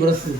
முரசு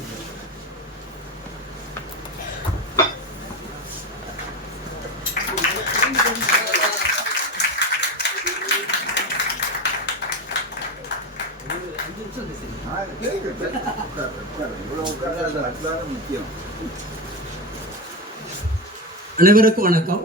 அனைவருக்கும் வணக்கம்.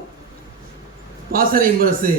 பாசறை முரசு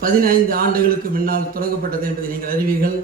15 ஆண்டுகளுக்கு முன்னால் தொடங்கப்பட்டது என்பதை நீங்கள் அறிவீர்கள்.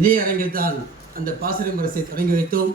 இதே அரங்கில் தான் அந்த பாசறை முரசை தொடங்கி வைத்தோம்.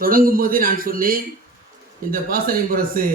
தொடங்கும் போதே நான் சொன்னேன், இந்த பாசறை முரசு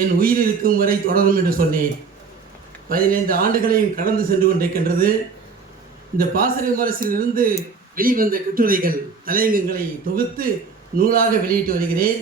என் உயிர் இருக்கும் வரை தொடரும் என்று சொன்னேன். 15 ஆண்டுகளையும் கடந்து சென்று கொண்டிருக்கின்றது. இந்த பாசறை முரசிலிருந்து வெளிவந்த கட்டுரைகள் தலையங்கங்களை தொகுத்து நூலாக வெளியிட்டு வருகிறேன்.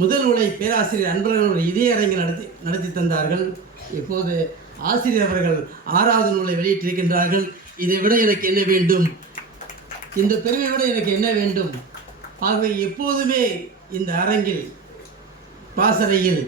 முதல் நூலை பேராசிரியர் அன்பழகன் இதே அரங்கில் நடத்தி தந்தார்கள். இப்போது ஆசிரியர் அவர்கள் 6வது நூலை வெளியிட்டிருக்கின்றார்கள். இதை விட எனக்கு என்ன வேண்டும்? இந்த பெருமை விட எனக்கு என்ன வேண்டும்? ஆகவே எப்போதுமே இந்த அரங்கில் பாசறையில்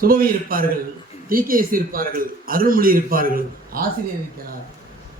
சுபவி இருப்பார்கள், டிகேஎஸ் இருப்பார்கள், அருள்மொழி இருப்பார்கள், ஆசிரியர் இருக்கிறார்.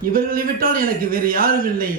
இவர்களை விட்டால் எனக்கு வேறு யாரும் இல்லை.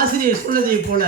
ஆசிரியர் சொல்வதைப் போல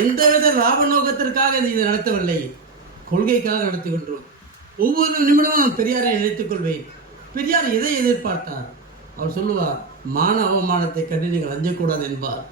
எந்தவித லாப நோக்கத்திற்காக இதை நடத்தவில்லை, கொள்கைக்காக நடத்துகின்றோம். ஒவ்வொரு நிமிடமும் நான் பெரியாரை நினைத்துக் கொள்வேன். பெரியார் எதை எதிர்பார்த்தார்? அவர் சொல்லுவார், மான அவமானத்தை கண்டு நீங்கள் அஞ்சக்கூடாது என்பார்.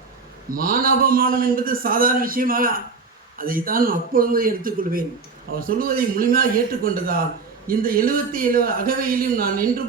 மான அவமானம் என்பது சாதாரண விஷயமாக அதைத்தான் அப்பொழுது எடுத்துக்கொள்வேன். அவர் சொல்லுவதை முழுமையாக ஏற்றுக்கொண்டதால் இந்த 77 அகவையிலும் நான் அன்று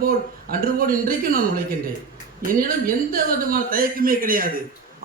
போல் இன்றைக்கும் நான் உழைக்கின்றேன். என்னிடம் எந்த விதமான தயக்கமே கிடையாது.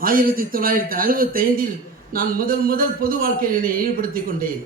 1965 நான் முதல் பொது வாழ்க்கையில் என்னை ஈடுபடுத்தி கொண்டேன்.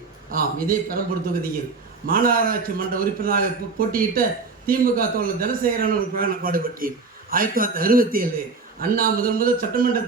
இதே பெரம்பூர் தொகுதியில் மாநகராட்சி மன்ற உறுப்பினராக போட்டியிட்ட திமுக தோழர் தனசேகரன் அவர்களுக்காக பாடுபட்டேன். 1967 அண்ணா முதல் சட்டமன்ற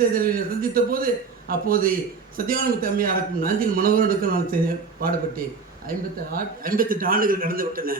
தேர்தலில் சந்தித்த போது அப்போது சத்தியவானமுத்து அம்மையாருக்கும் நாஞ்சில் மனோகரனுக்கும் நான் பாடுபட்டேன். 58 ஆண்டுகள் கடந்து விட்டன.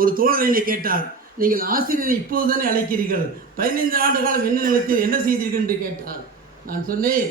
ஒரு தோழர் என்னை கேட்டார், நீங்கள் ஆசிரியரை இப்போதுதானே அழைக்கிறீர்கள், 15 ஆண்டு காலம் என்ன நினைத்தீர், என்ன செய்தீர்கள் என்று கேட்டார். நான் சொன்னேன்,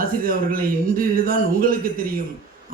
ஆசிரியர் அவர்களை இன்றுதான் உங்களுக்கு தெரியும்.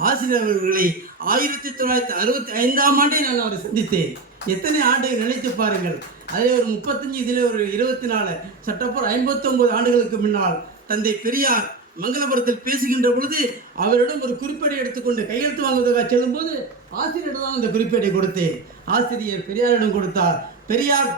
ஆசிரியர் அவர்களை 1965ஆம் ஆண்டே நான் அவரை சந்தித்தேன். எத்தனை ஆண்டுகள் நினைத்து பாருங்கள். அதில் ஒரு 35, இதில் ஒரு 24, சட்டப்போர் 59 ஆண்டுகளுக்கு முன்னால் தந்தை பெரியார் மங்களபுரத்தில் பேசுகின்ற பொழுது அவரிடம் ஒரு குறிப்பேடை எடுத்துக்கொண்டு கையெழுத்து வாங்குவதற்காக செல்லும்போது ஆசிரியரிடம் தான் அந்த குறிப்பேடை கொடுத்தேன். ஆசிரியர் பெரியாரிடம் கொடுத்தார். பெரியார்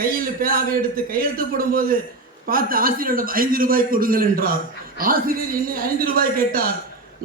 கையில் பேராவை எடுத்து கையெழுத்து போடும்போது பார்த்து ஆசிரியரிடம் 5 ரூபாய் கொடுங்கள் என்றார். ஆசிரியர் என்னை 5 ரூபாய் கேட்டார்.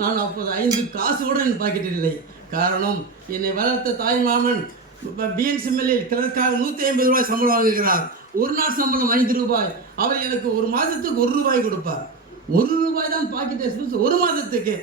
நான் அப்போது 5 காசு கூட என் பாக்கெட்டில் இல்லை. காரணம், என்னை வளர்த்த தாய் மாமன் பிஎன்சிஎம்எல்ஏ கிளர்க்காக 150 ரூபாய் சம்பளம் வாங்குகிறார். ஒரு நாள் சம்பளம் 5 ரூபாய். அவர் எனக்கு ஒரு மாதத்துக்கு 1 ரூபாய் கொடுப்பார். 1 ரூபாய் தான் பாக்கெட் எக்ஸ்பென்ஸ் ஒரு மாதத்துக்கு.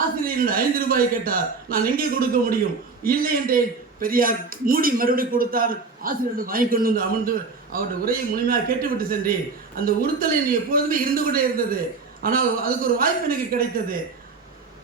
ஆசிரியர் 5 ரூபாய் கேட்டார். நான் எங்கே கொடுக்க முடியும்? இல்லை என்றேன். பெரியார் மூடி மறுபடியும் கொடுத்தார். ஆசிரியர் வாங்கி கொண்டு வந்து அமர்ந்து அவருடைய உரையை முழுமையாக கேட்டுவிட்டு சென்றேன். அந்த உறுத்தல் எப்பொழுதுமே இருந்து கொண்டே இருந்தது. ஆனால் அதுக்கு ஒரு வாய்ப்பு எனக்கு கிடைத்தது.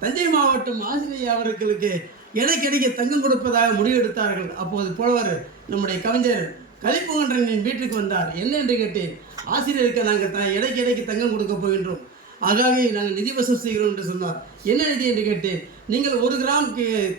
தஞ்சை மாவட்டம் ஆசிரியர் அவர்களுக்கு இடைக்கிடைக்கு தங்கம் கொடுப்பதாக முடிவெடுத்தார்கள். அப்போது புலவர் நம்முடைய கவிஞர் கலிப்புகன்றனின் வீட்டுக்கு வந்தார். என்ன என்று கேட்டேன். ஆசிரியருக்கு நாங்கள் இடைக்கிடைக்கு தங்கம் கொடுக்க போகின்றோம், ஆகவே நாங்கள் நிதி வசூல் செய்கிறோம் என்று சொன்னார். என்ன நிதி என்று கேட்டேன். நீங்கள் 1 கிராம்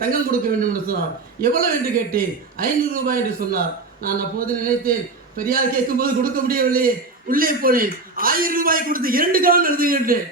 தங்கம் கொடுக்க வேண்டும் என்று சொன்னார். எவ்வளவு என்று கேட்டேன். 500 ரூபாய் என்று சொன்னார். நான் அப்போது நினைத்தேன், பெரியார் கேட்கும்போது கொடுக்க முடியவில்லையே. உள்ளே போனேன். 1000 ரூபாய் கொடுத்து 2 கிராம் எழுதுகின்றேன்.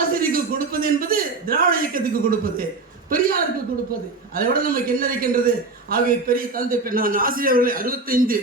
ஆசிரியருக்கு கொடுப்பது என்பது திராவிட இயக்கத்துக்கு கொடுப்பது, பெரியாருக்கு கொடுப்பது, அதை விட நமக்கு என்ன இருக்கின்றது? ஆகவே பெரிய தந்தை நான் ஆசிரியர்களை 65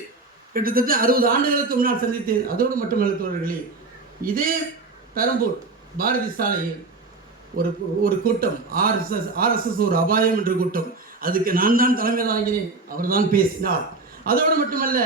கிட்டத்தட்ட 60 ஆண்டுகளுக்கு முன்னால் சந்தித்தேன். அதோடு மட்டுமல்ல தோழர்களே, இதே பெரம்பூர் பாரதி சாலையில் ஒரு கூட்டம், ஆர்எஸ்எஸ் ஒரு அபாயம் என்ற கூட்டம், அதுக்கு நான் தான் தலைமை தாங்கினேன். அவர் தான் பேசினார். அதோடு மட்டுமல்ல,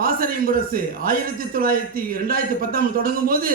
பாசறை முரசு 2010 தொடங்கும் போது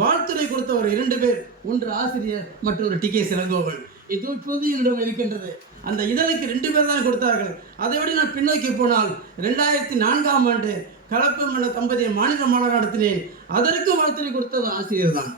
வாழ்த்துறை கொடுத்தவர் 2 பேர். ஒன்று ஆசிரியர், மற்றொரு டிகேஎஸ் இளங்கோவன். இது இப்போது என்னிடம் இருக்கின்றது. அந்த இதழுக்கு 2 பேர் தான் கொடுத்தார்கள். அதைவிட நான் பின்னோக்கி போனால் 2004ஆம் ஆண்டு கலப்பமன தம்பதியை மாநில மாநாடு நடத்தினேன். அதற்கு வாழ்த்துறை கொடுத்தவர் ஆசிரியர் தான்.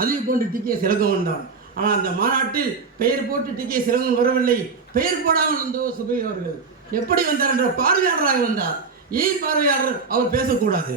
அதே போன்று டிகேஎஸ் இளங்கோவன் தான். ஆனால் அந்த மாநாட்டில் பெயர் போட்டு டிகேஎஸ் இளங்கோவன் வரவில்லை. பெயர் போடாமல் வந்தோ சுபவி அவர்கள் எப்படி வந்தார் என்ற பார்வையாளராக வந்தார். ஏன் பார்வையாளர்? அவர் பேசக்கூடாது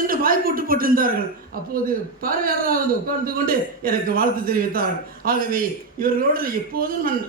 என்று வாய் போட்டிருந்தார்கள். அப்போது பார்வையாளராக வந்து உட்கார்ந்து கொண்டு எனக்கு வாழ்த்து தெரிவித்தார்கள். ஆகவே இவர்களோடு எப்போதும் நான்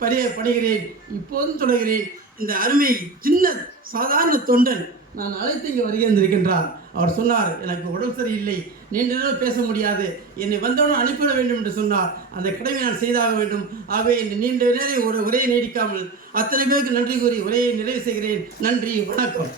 பணிகிறேன், இப்போதும் தொடர்கிறேன். இந்த அருமை சின்ன சாதாரண தொண்டன் நான் அழைத்து இங்கே வருகின்றிருக்கின்றார். அவர் சொன்னார், எனக்கு உடல் சரியில்லை, நீண்ட நேரம் பேச முடியாது, என்னை வந்தவுடன் அனுப்பிவிட வேண்டும் என்று சொன்னார். அந்த கடமை நான் செய்தாக வேண்டும். ஆகவே இந்த நீண்ட நேரம் ஒரு உரையை நீடிக்காமல் அத்தனை பேருக்கு நன்றி கூறி உரையை நிறைவு செய்கிறேன். நன்றி, வணக்கம்.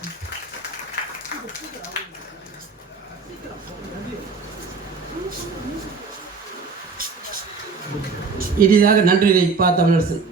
இறுதியாக நன்றியை தமிழரசன்.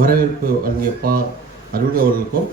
வரவேற்பு வழங்கிய அருள் அவர்களுக்கும்,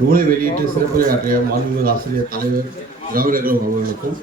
நூலை வெளியிட்டு சிறப்புரையாற்றிய மாண்புமிகு ஆசிரியர் தலைவர் ராமலிங்கம் அவர்களுக்கும்,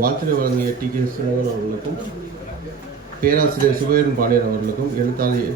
வாழ்த்துறை வழங்கிய டி.கே. சுனகன் அவர்களுக்கும், பேராசிரியர் சுபேரன் பாண்டியன் அவர்களுக்கும், எழுத்தாளர்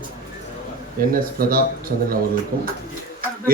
என்.எஸ். பிரதாப் சந்திரன் அவர்களுக்கும்,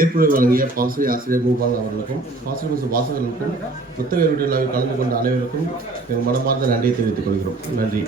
ஏற்புரை வழங்கிய ஆசிரியர் பூபால் அவர்களுக்கும், வாசகர்களுக்கும், புத்தக விழாவில் கலந்து கொண்ட அனைவருக்கும் எங்கள் மனமார்ந்த நன்றியை தெரிவித்துக் கொள்கிறோம். நன்றி.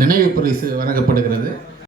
நினைவு பரிசு வழங்கப்படுகிறது.